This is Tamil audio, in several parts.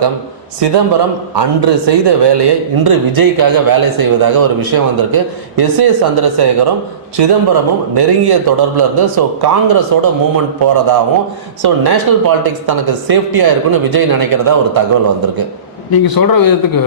பக்கம் சிதம்பரம் அன்று செய்த வேலையை இன்று விஜய்க்காக வேலை செய்வதாக ஒரு விஷயம் வந்திருக்கு. எஸ் சந்திரசேகரும் சிதம்பரமும் நெருங்கிய தொடர்பில் இருந்து ஸோ காங்கிரஸோட மூவ்மெண்ட் போகிறதாகவும் ஸோ நேஷனல் பாலிடிக்ஸ் தனக்கு சேஃப்டியாக இருக்குன்னு விஜய் நினைக்கிறதா ஒரு தகவல் வந்திருக்கு. நீங்கள் சொல்கிற விதத்துக்கு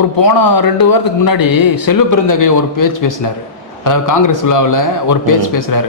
ஒரு போன 2 வாரத்துக்கு முன்னாடி செல்வ பெருந்தகை ஒரு பேச்சு பேசினார். அதாவது காங்கிரஸ் விழாவில் ஒரு பேச்சு பேசுகிறாரு.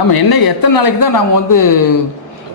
நம்ம எத்தனை நாளைக்கு தான் நம்ம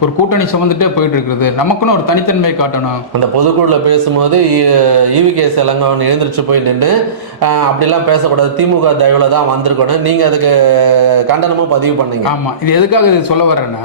ஒரு கூட்டணி சுமந்துட்டே போயிட்டு இருக்கிறது, நமக்குன்னு ஒரு தனித்தன்மையை காட்டணும். அந்த பொதுக்குழுல பேசும்போது ஈவிகே இளங்கோவன் எழுந்திரிச்சு போய் நின்று அப்படிலாம் பேசக்கூடாது, திமுக தயவுல தான் வந்திருக்கணும், நீங்க அதுக்கு கண்டனமும் பதிவு பண்ணீங்க. ஆமா, இது எதுக்காக இது சொல்ல வரேன்னா,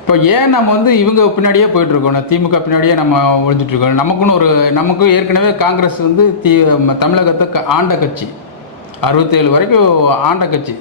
இப்போ ஏன் நம்ம இவங்க பின்னாடியே போயிட்டு இருக்கோம், திமுக பின்னாடியே நம்ம ஒழிஞ்சிட்டு இருக்கோம். நமக்கு ஏற்கனவே காங்கிரஸ் தமிழகத்தை ஆண்ட கட்சி, 67 வரைக்கும் ஆண்ட கட்சி,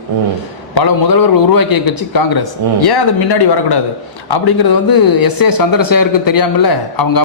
பல முதல்வர்கள் உருவாக்கிய கட்சி காங்கிரஸ். ஏன் அது முன்னாடி வரக்கூடாது அப்படிங்கிறது எஸ் சந்திரசேகருக்கு தெரியாமல அவங்க